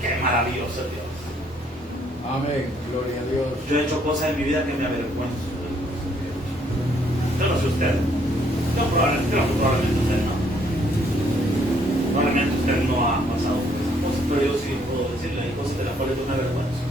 Qué maravilloso es Dios. Amén. Gloria a Dios. Yo he hecho cosas en mi vida que me avergüenzo. Yo no sé usted. Yo probablemente usted no. Probablemente usted no ha pasado por esas cosas, pero yo sí puedo decirle: hay cosas de las cuales yo me avergüenzo.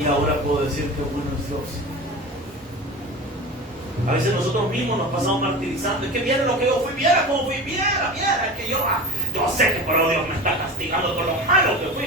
Y ahora puedo decir que bueno es Dios. A veces nosotros mismos nos pasamos martirizando: es que viera lo que yo fui, viera cómo fui, viera, es que yo sé que por Dios me está castigando por lo malo que fui.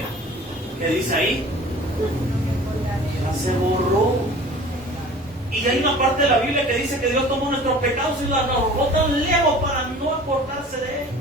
¿Qué dice ahí? Ya se borró. Y hay una parte de la Biblia que dice que Dios tomó nuestros pecados y los arrojó tan lejos para no acordarse de ellos.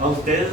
A usted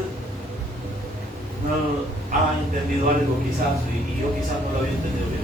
no ha entendido algo quizás, y yo quizás no lo había entendido bien.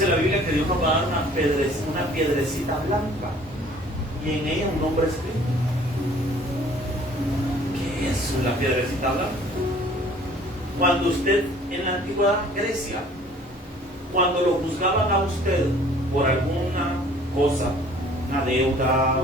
Dice la Biblia que Dios nos va a dar una piedrecita blanca y en ella un nombre escrito. ¿Qué es la piedrecita blanca? Cuando usted en la antigua Grecia, cuando lo juzgaban a usted por alguna cosa, una deuda,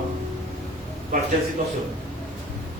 cualquier situación,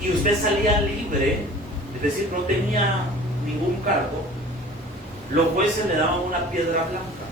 y usted salía libre, es decir, no tenía ningún cargo, los jueces le daban una piedra blanca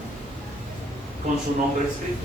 con su nombre escrito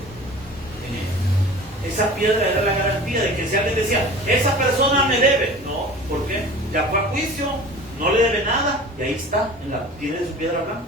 en ella. Esa piedra era la garantía de que si alguien decía, esa persona me debe, no, ¿por qué? Ya fue a juicio, no le debe nada, y ahí está, tiene su piedra blanca.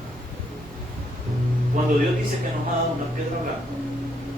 Cuando Dios dice que nos ha dado una piedra blanca,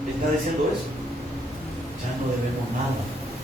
está diciendo eso. Ya no debemos nada.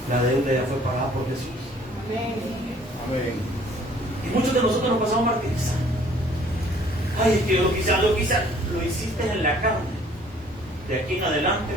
La deuda ya fue pagada por Jesús. Amén. Amén. Y muchos de nosotros nos pasamos martirizando. Ay, es que yo lo quise, lo hiciste en la carne. De aquí en adelante,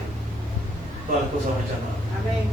todas las cosas van a echar mal. Amén.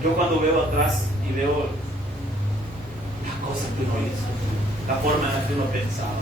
Yo cuando veo atrás y veo las cosas que uno hizo, la forma en la que uno pensaba,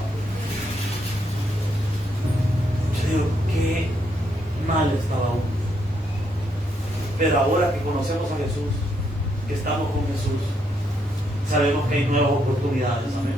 yo digo, qué mal estaba uno. Pero ahora que conocemos a Jesús, que estamos con Jesús, sabemos que hay nuevas oportunidades. Amén.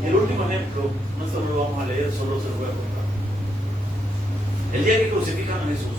Y el último ejemplo, no se lo vamos a leer, solo se lo voy a contar. El día que crucifican a Jesús,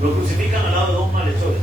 lo crucifican al lado de dos malhechores.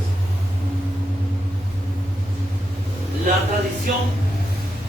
La tradición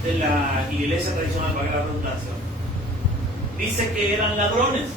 de la iglesia tradicional, valga la redundancia, dice que eran ladrones,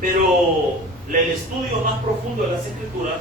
pero el estudio más profundo de las Escrituras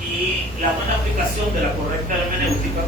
y la buena aplicación de la correcta hermenéutica,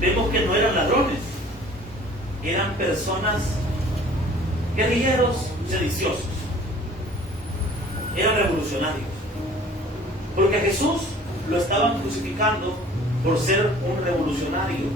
vemos que no eran ladrones, eran personas guerrilleros sediciosos, eran revolucionarios, porque a Jesús lo estaban crucificando por ser un revolucionario.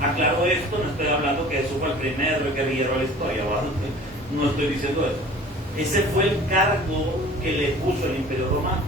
Aclaro esto, no estoy hablando que Jesús fue el primer guerrillero de la historia, no estoy diciendo eso. Ese fue el cargo que le puso el Imperio Romano.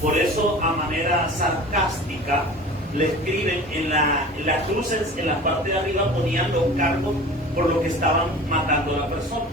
Por eso, a manera sarcástica, le escriben en la cruz, en la parte de arriba ponían los cargos por lo que estaban matando a la persona.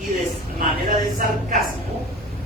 Y de manera de sarcasmo,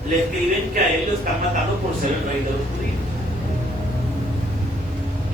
le escriben que a él lo están matando por ser el rey de los judíos.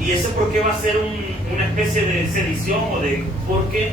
¿Y eso por qué va a ser una especie de sedición o de porque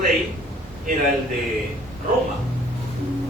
rey era el de Roma?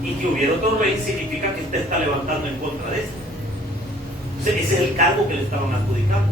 Y que hubiera otro rey significa que usted está levantando en contra de este. Entonces, ese es el cargo que le estaban adjudicando.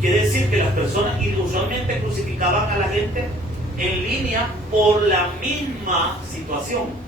Quiere decir que las personas usualmente crucificaban a la gente en línea por la misma situación.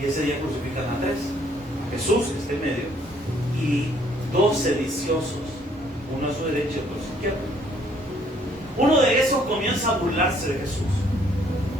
Y ese día crucifican a tres. Jesús, este medio, y dos sediciosos, uno a su derecha y otro a su izquierda. Uno de esos comienza a burlarse de Jesús.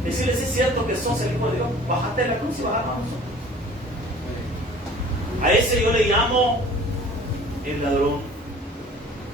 Decirle, si es cierto que sos el Hijo de Dios, bajate de la cruz y bajate a nosotros. A ese yo le llamo el ladrón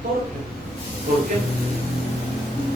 torpe. ¿Por qué?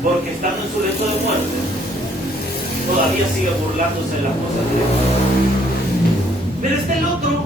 Porque estando en su lecho de muerte, todavía sigue burlándose de las cosas de Dios. Pero está el otro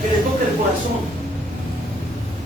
que le toca el corazón.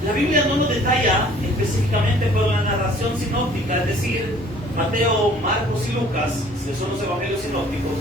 La Biblia no nos detalla específicamente, pero la narración sinóptica, es decir, Mateo, Marcos y Lucas, que son los evangelios sinópticos,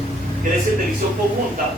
que es de visión conjunta,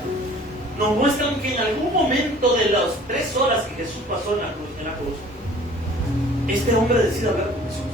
nos muestran que en algún momento de las 3 horas que Jesús pasó en la cruz, este hombre decide hablar con Jesús.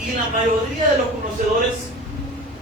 Y la mayoría de los conocedores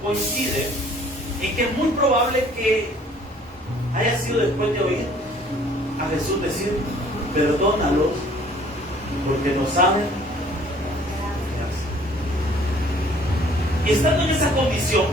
coinciden en que es muy probable que haya sido después de oír a Jesús decir, perdónalos porque no saben qué hacen. Y estando en esa condición,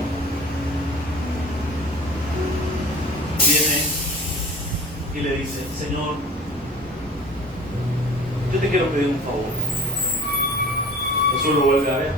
viene y le dice, Señor, yo te quiero pedir un favor. Jesús lo vuelve a ver.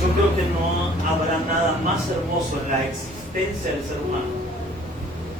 Yo creo que no habrá nada más hermoso en la existencia del ser humano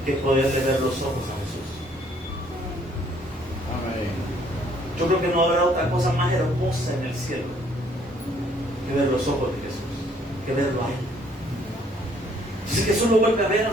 que poderle ver los ojos a Jesús. Amén. Yo creo que no habrá otra cosa más hermosa en el cielo que ver los ojos de Jesús, que verlo a Él. Si Jesús lo vuelve a ver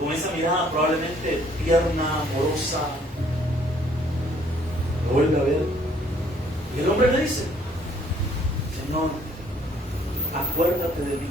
con esa mirada probablemente tierna, amorosa, lo vuelve a ver y el hombre le dice, Señor, acuérdate de mí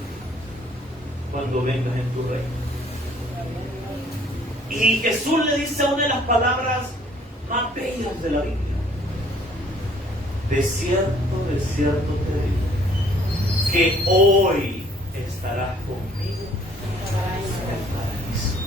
cuando vengas en tu reino. Y Jesús le dice una de las palabras más bellas de la Biblia. De cierto te digo, que hoy estarás conmigo en el paraíso.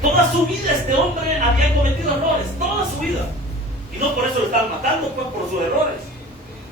Toda su vida este hombre había cometido errores, toda su vida. Y no por eso lo estaban matando, pues por sus errores,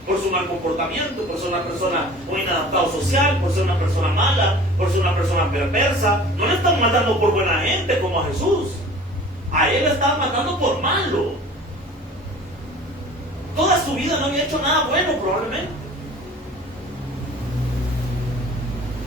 por su mal comportamiento, por ser una persona muy inadaptado social, por ser una persona mala, por ser una persona perversa. No le están matando por buena gente como a Jesús. A él le estaban matando por malo. Toda su vida no había hecho nada bueno probablemente.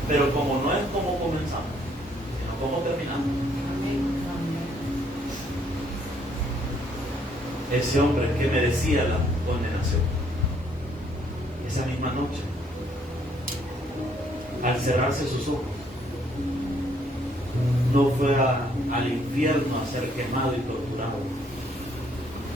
Pero como no es como comenzamos, sino como terminamos. Ese hombre que merecía la condenación, esa misma noche, al cerrarse sus ojos, no fue al infierno a ser quemado y torturado.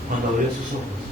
Cuando abrió sus ojos,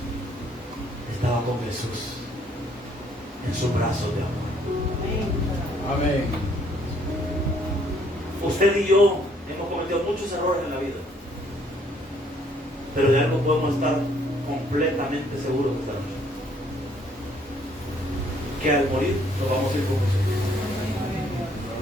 estaba con Jesús en sus brazos de amor. Amén. Usted y yo hemos cometido muchos errores en la vida, pero de algo podemos estar completamente seguros esta noche: que al morir nos vamos a ir con Jesús.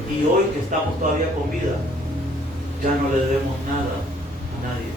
Y hoy que estamos todavía con vida, ya no le debemos nada a nadie,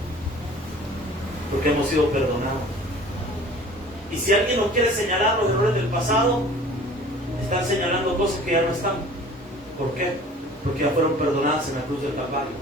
porque hemos sido perdonados. Y si alguien nos quiere señalar los errores del pasado, están señalando cosas que ya no están. ¿Por qué? Porque ya fueron perdonadas en la cruz del Calvario.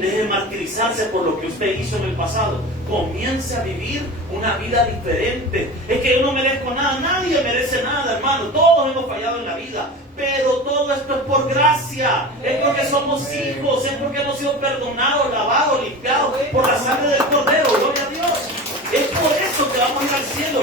Deje de martirizarse por lo que usted hizo en el pasado. Comience a vivir una vida diferente. Es que yo no merezco nada, nadie merece nada, hermano. Todos hemos fallado en la vida, pero todo esto es por gracia. Es porque somos hijos, es porque hemos sido perdonados, lavados, limpiados por la sangre del Cordero. Gloria a Dios. Es por eso que vamos a ir al cielo.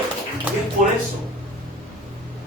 Y es por eso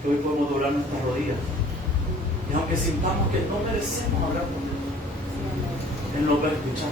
que hoy podemos doblar nuestras rodillas. Y aunque sintamos que no merecemos hablar con Él, Él nos va a escuchar.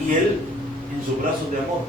Y Él, en sus brazos de amor,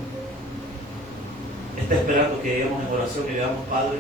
está esperando que lleguemos en oración y le damos: Padre,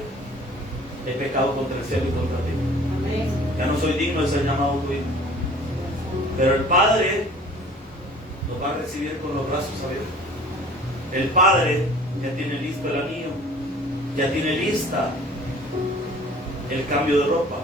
he pecado contra el cielo y contra ti. Ya no soy digno de ser llamado tu hijo. Pero el Padre nos va a recibir con los brazos abiertos. El Padre ya tiene listo el anillo, ya tiene lista el cambio de ropa,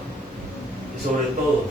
y sobre todo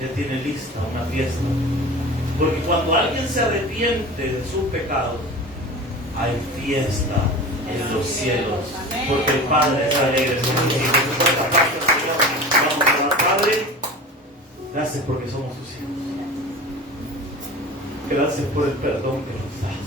ya tiene lista una fiesta. Porque cuando alguien se arrepiente de sus pecados, hay fiesta en los cielos, porque el Padre es alegre. Vamos a orar. Padre, gracias porque somos tus hijos. Gracias por el perdón que nos das.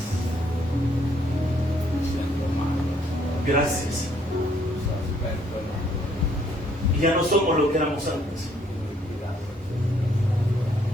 Gracias. Y ya no somos lo que éramos antes.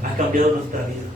Ha cambiado nuestra vida.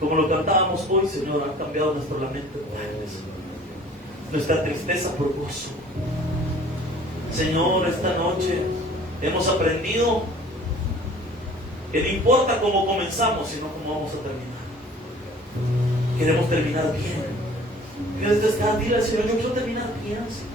Como lo cantábamos hoy, Señor, ha cambiado nuestro lamento por eso. Nuestra tristeza por gozo. Señor, esta noche hemos aprendido que no importa cómo comenzamos, sino cómo vamos a terminar. Queremos terminar bien. Dile al Señor: yo quiero terminar bien, Señor.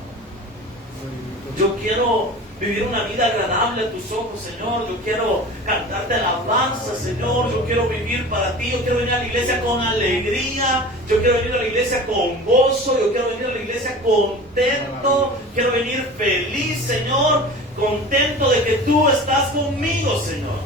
Yo quiero vivir una vida agradable a tus ojos, Señor. Yo quiero cantarte alabanza, Señor. Yo quiero vivir para ti. Yo quiero venir a la iglesia con alegría. Yo quiero venir a la iglesia con gozo. Yo quiero venir a la iglesia contento. Quiero venir feliz, Señor. Contento de que tú estás conmigo, Señor.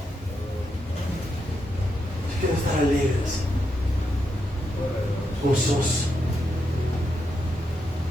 Yo quiero estar alegre, Señor. Gozoso.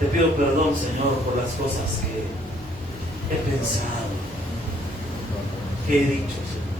Te pido perdón, Señor, por las cosas que he pensado, que he dicho, Señor.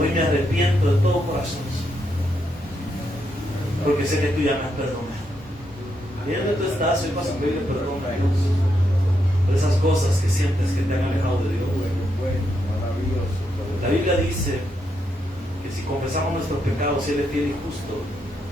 Hoy me arrepiento de todo corazón, Señor, porque sé que tú ya me has perdonado. Ahí donde tú estás, hoy vas a pedirle perdón a Dios por esas cosas que sientes que te han alejado de Dios. La Biblia dice que si confesamos nuestros pecados, Él es fiel y justo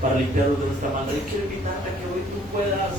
para limpiarlos de nuestra maldad. Y quiero invitarte a que hoy tú puedas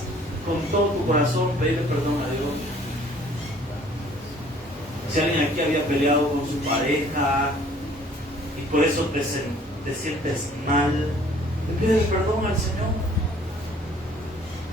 con todo tu corazón pedirle perdón a Dios. Si alguien aquí había peleado con su pareja y por eso te sientes mal, le pides perdón al Señor.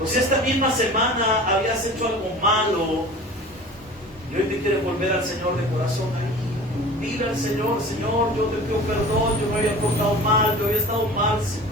O si esta misma semana habías hecho algo malo y hoy te quieres volver al Señor de corazón ahí. Dile al Señor, Señor, yo te pido perdón, yo me había portado mal, yo había estado mal, Señor.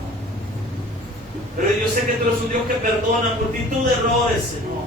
Pero yo sé que tú eres un Dios que perdona multitud de errores, Señor.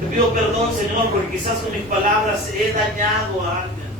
Te pido perdón, Señor, porque quizás con mis palabras he dañado a alguien.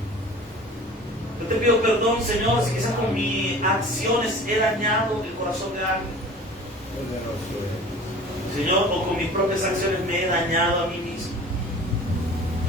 Yo te pido perdón, Señor, si quizás con mis acciones he dañado el corazón de alguien. Señor, o con mis propias acciones me he dañado a mí mismo.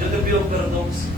Yo te pido perdón, Señor.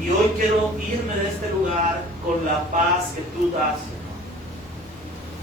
Y hoy quiero irme de este lugar con la paz que tú das, Señor,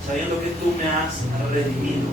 sabiendo que tú me has redimido,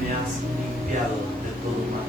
me has limpiado de todo mal.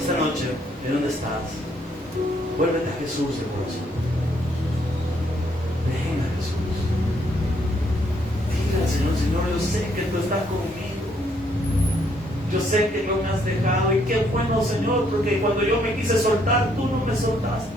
Esta noche, ¿de dónde estás? Vuélvete a Jesús de corazón. Venga, Jesús. Dile al Señor, Señor, yo sé que tú estás conmigo. Yo sé que no me has dejado. Y qué bueno, Señor, porque cuando yo me quise soltar, tú no me soltaste.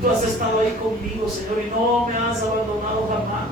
Tú has estado ahí conmigo, Señor, y no me has abandonado jamás.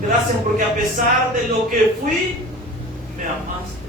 Gracias porque a pesar de lo que fui, me amaste.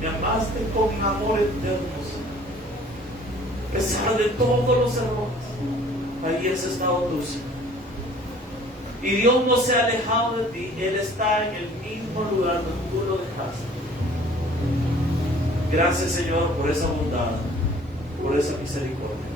Me amaste con amor eterno, Señor. A pesar de todos los errores, ahí has estado tú, Señor. Y Dios no se ha alejado de ti. Él está en el mismo lugar donde tú lo dejaste. Gracias, Señor, por esa bondad, por esa misericordia.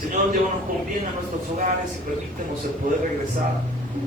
Señor, llévanos con bien a nuestros hogares y permítenos el poder regresar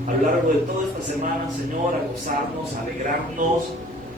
a lo largo de toda esta semana, Señor, a gozarnos, a alegrarnos.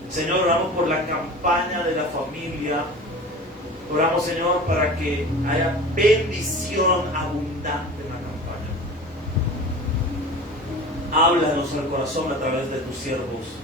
Señor, oramos por la campaña de la familia. Oramos, Señor, para que haya bendición abundante en la campaña. Háblanos al corazón a través de tus siervos.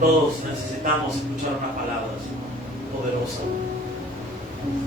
Todos necesitamos escuchar una palabra, Señor, poderosa.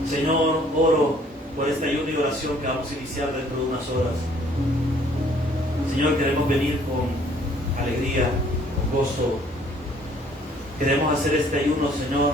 Señor, oro por este ayuno y oración que vamos a iniciar dentro de unas horas. Señor, queremos venir con alegría, con gozo. Queremos hacer este ayuno, Señor,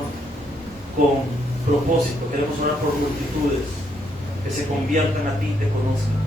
con propósito. Queremos orar por multitudes que se conviertan a ti y te conozcan.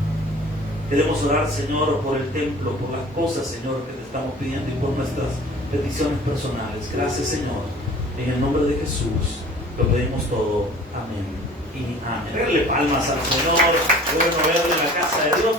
Queremos orar, Señor, por el templo, por las cosas, Señor, que te estamos pidiendo y por nuestras peticiones personales. Gracias, Señor. En el nombre de Jesús lo pedimos todo. Amén y amén. Regale palmas al Señor. Bueno verle en la casa de Dios.